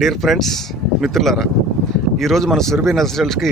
Dear friends, మిత్రులారా, ఈరోజు మన సురభి నర్సరీస్కి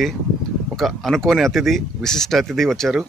ఒక అనుకోని అతిథి, విశిష్ట అతిథి వచ్చారు.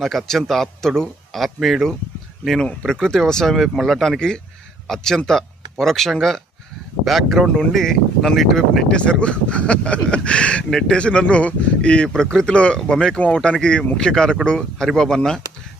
నాకు అత్యంత ఆప్తుడు, ఆత్మీయుడు. నేను ప్రకృతి వ్యవసాయం వైపు మళ్ళటానికి అత్యంత పరోక్షంగా బ్యాక్గ్రౌండ్ ఉండి నన్ను ఇటువైపు నెట్టేశారు. నెట్టేసి నన్ను ఈ ప్రకృతిలో మమేకం అవడానికి ముఖ్య కారకుడు హరిబాబు అన్న.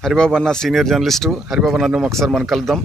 హరిబాబు అన్న సీనియర్ జర్నలిస్టు. హరిబాబు అన్న ఒకసారి మనం కలుద్దాం.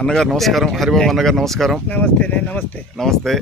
అన్నగారు నమస్కారం. హరిబాబు అన్నగారు నమస్కారం. నమస్తే. నమస్తే.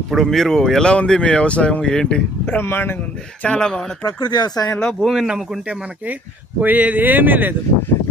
ఇప్పుడు మీరు ఎలా ఉంది మీ వ్యవసాయం ఏంటి? బ్రహ్మాండంగా ఉంది, చాలా బాగుంది. ప్రకృతి వ్యవసాయంలో భూమిని నమ్ముకుంటే మనకి పోయేది ఏమీ లేదు.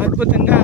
అద్భుతంగా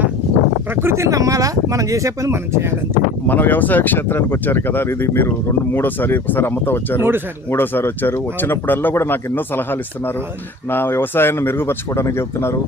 ప్రకృతిని నమ్మాలా, మనం చేసే పని మనం చేయాలంతే. మన వ్యవసాయ క్షేత్రానికి వచ్చారు కదా, ఇది మీరు మూడోసారి, ఒకసారి అమ్మతో వచ్చారు, మూడోసారి వచ్చారు. వచ్చినప్పుడల్లా కూడా నాకు ఎన్నో సలహాలు ఇస్తున్నారు, నా వ్యవసాయాన్ని మెరుగుపరచుకోవడానికి చెబుతున్నారు.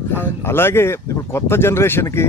అలాగే ఇప్పుడు కొత్త జనరేషన్కి